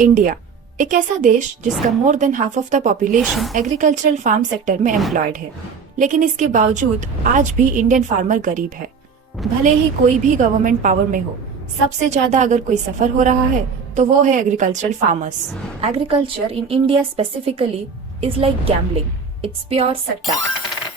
India एक ऐसा देश जिसका more than half of the population agricultural farm sector में एम्प्लॉयड है, लेकिन इसके बावजूद आज भी इंडियन फार्मर गरीब है। भले ही कोई भी गवर्नमेंट पावर में हो, सबसे ज्यादा अगर कोई सफर हो रहा है तो वो है agricultural farmers. Agriculture in India specifically is like gambling, it's pure सट्टा।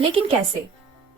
लेकिन कैसे?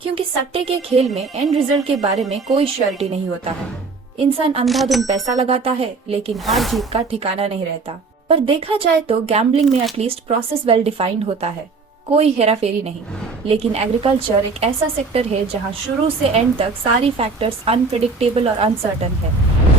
क्योंकि सट्टे के खेल में एंड रिजल्ट के बारे में कोई श्योरिटी नहीं होता है। इंसान अंधाधुंध पैसा लगाता है, लेकिन हार जीत का ठिकाना नहीं रहता। पर देखा जाए तो गैम्बलिंग में एटलीस्ट प्रोसेस वेल डिफाइंड होता है, कोई हेराफेरी नहीं। लेकिन एग्रीकल्चर एक ऐसा सेक्टर है जहां शुरू से एंड तक सारी फैक्टर्स अनप्रिडिक्टेबल और अनसर्टन है।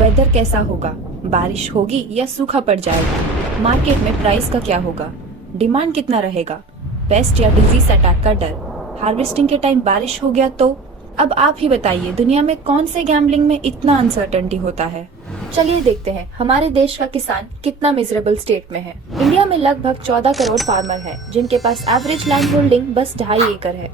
वेदर कैसा होगा, बारिश होगी या सूखा पड़ जाएगा, मार्केट में प्राइस का क्या होगा, डिमांड कितना रहेगा, पेस्ट या डिजीज अटैक का डर, हार्वेस्टिंग के टाइम बारिश हो गया तो। अब आप ही बताइए, दुनिया में कौन से गैम्बलिंग में इतना अनसर्टेनिटी होता है? चलिए देखते हैं हमारे देश का किसान कितना मिजरेबल स्टेट में है। इंडिया में लगभग 14 करोड़ फार्मर हैं, जिनके पास एवरेज लैंड होल्डिंग बस 2.5 एकड़ है।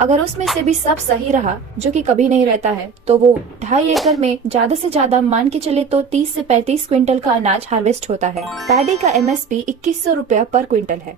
अगर उसमें से भी सब सही रहा, जो कि कभी नहीं रहता है, तो वो 2.5 एकड़ में ज्यादा से ज्यादा मान के चले तो 30 से 35 क्विंटल का अनाज हार्वेस्ट होता है। पैडी का MSP 2100 रुपया पर क्विंटल है।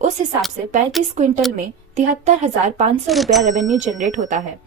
उस हिसाब से 35 क्विंटल में 73,500 रुपया रेवेन्यू जनरेट होता है।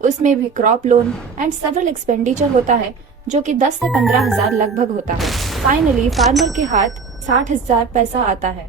उसमें भी crop loan and several expenditure होता है, जो कि 10 से 15,000 लगभग होता है। फाइनली फार्मर के हाथ 60,000 पैसा आता है।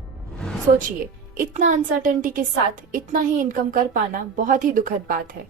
सोचिए, इतना अनसर्टेनिटी के साथ इतना ही इनकम कर पाना बहुत ही दुखद बात है।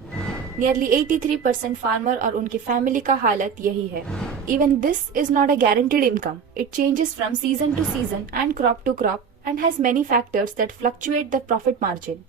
नियरली 83% फार्मर और उनकी फैमिली का हालत यही है। Even this is not a guaranteed income, it changes from season to season and crop to crop and has many factors that fluctuate the profit margin.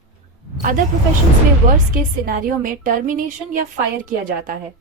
Other professions में worst case scenario में termination या fire किया जाता है,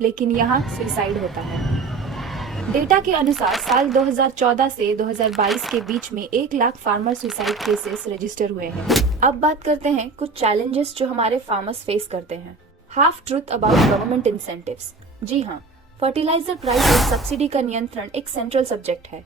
लेकिन यहाँ suicide होता है। डेटा के अनुसार साल 2014 से 2022 के बीच में 1 lakh farmer suicide cases register हुए हैं। अब बात करते हैं कुछ चैलेंजेस जो हमारे फार्मर्स फेस करते हैं। Half truth about government incentives. जी हाँ, फर्टिलाइजर प्राइस और सब्सिडी का नियंत्रण एक सेंट्रल सब्जेक्ट है,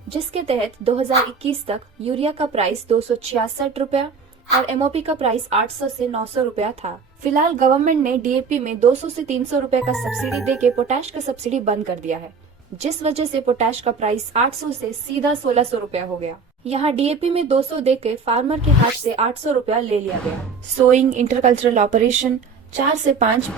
जिसके तहत 2021 तक यूरिया का प्राइस 266 रुपया और MOP का प्राइस 800 से 900 रुपया था। फिलहाल गवर्नमेंट ने DAP में 200 से 300 रुपए का सब्सिडी देके पोटैश का सब्सिडी बंद कर दिया है, जिस वजह से पोटैश का प्राइस 800 से सीधा 1600 रुपया हो गया। यहाँ DAP में 200 देके फार्मर के हाथ से 800 रुपया ले लिया गया। सोइंग, इंटरकल्चरल ऑपरेशन, 4 से 5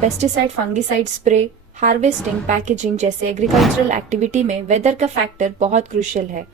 pesticide fungicide spray, harvesting, packaging जैसे एग्रीकल्चरल एक्टिविटी में वेदर का फैक्टर बहुत क्रूशियल है।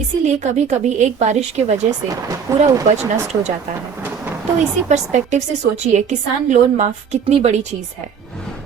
इसीलिए कभी कभी एक बारिश की वजह से पूरा उपज नष्ट हो जाता है। तो इसी पर्सपेक्टिव से सोचिए, किसान लोन माफ कितनी बड़ी चीज है।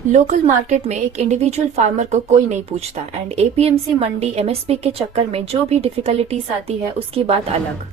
लोकल मार्केट में एक इंडिविजुअल फार्मर को कोई नहीं पूछता एंड APMC मंडी MSP के चक्कर में जो भी डिफिकल्टीज आती है उसकी बात अलग।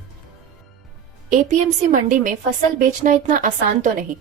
APMC मंडी में फसल बेचना इतना आसान तो नहीं।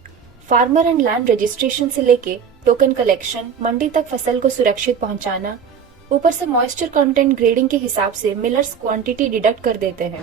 फार्मर एंड लैंड रजिस्ट्रेशन से लेके टोकन कलेक्शन, मंडी तक फसल को सुरक्षित पहुंचाना, ऊपर से मॉइस्चर कंटेंट ग्रेडिंग के हिसाब से मिलर्स क्वांटिटी डिडक्ट कर देते हैं।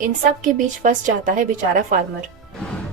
इन सब के बीच फंस जाता है बेचारा फार्मर।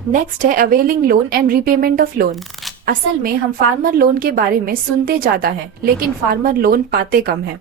नेक्स्ट है availing loan and repayment of loan. असल में हम फार्मर लोन के बारे में सुनते ज्यादा हैं, लेकिन फार्मर लोन पाते कम हैं।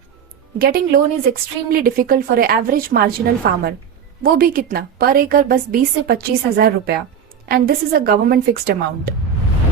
Getting loan is extremely difficult for average marginal farmer, वो भी कितना, पर एकड़ बस 20 से 25,000 रुपया, and this is a government fixed amount.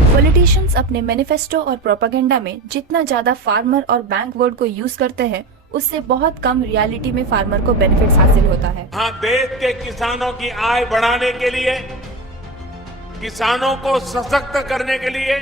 Politicians अपने मैनिफेस्टो और प्रोपेगेंडा में जितना ज्यादा फार्मर और बैंक वर्ड को यूज करते हैं, उससे बहुत कम रियलिटी में फार्मर को बेनिफिट्स हासिल होता है। हाँ, देश के किसानों की आय बढ़ाने के लिए, किसानों को सशक्त करने के लिए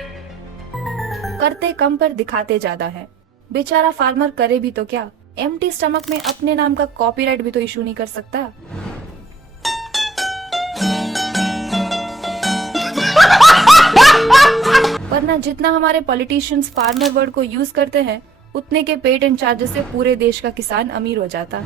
करते कम पर दिखाते ज्यादा है। बेचारा फार्मर करे भी तो क्या, एम्प्टी स्टमक में अपने नाम का कॉपीराइट भी तो इशू नहीं कर सकता। वरना जितना हमारे पॉलिटिशियंस फार्मर वर्ड को यूज करते हैं, उतने के पेटेंट चार्जेस से पूरे देश का किसान अमीर हो जाता।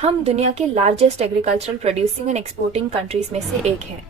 हम दुनिया के largest agricultural producing and exporting countries में से एक हैं।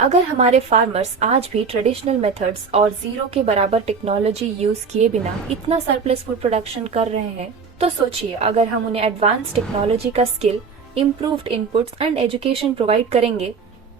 अगर हमारे फार्मर्स आज भी ट्रेडिशनल मेथड्स और जीरो के बराबर टेक्नोलॉजी यूज किए बिना इतना सरप्लस फूड प्रोडक्शन कर रहे हैं, तो सोचिए अगर हम उन्हें एडवांस टेक्नोलॉजी का skill, improved inputs and education provide करेंगे,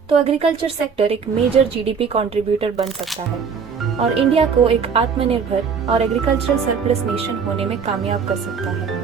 तो एग्रीकल्चर सेक्टर एक मेजर GDP कंट्रीब्यूटर बन सकता है और इंडिया को एक आत्मनिर्भर और एग्रीकल्चरल सरप्लस नेशन होने में कामयाब कर सकता है।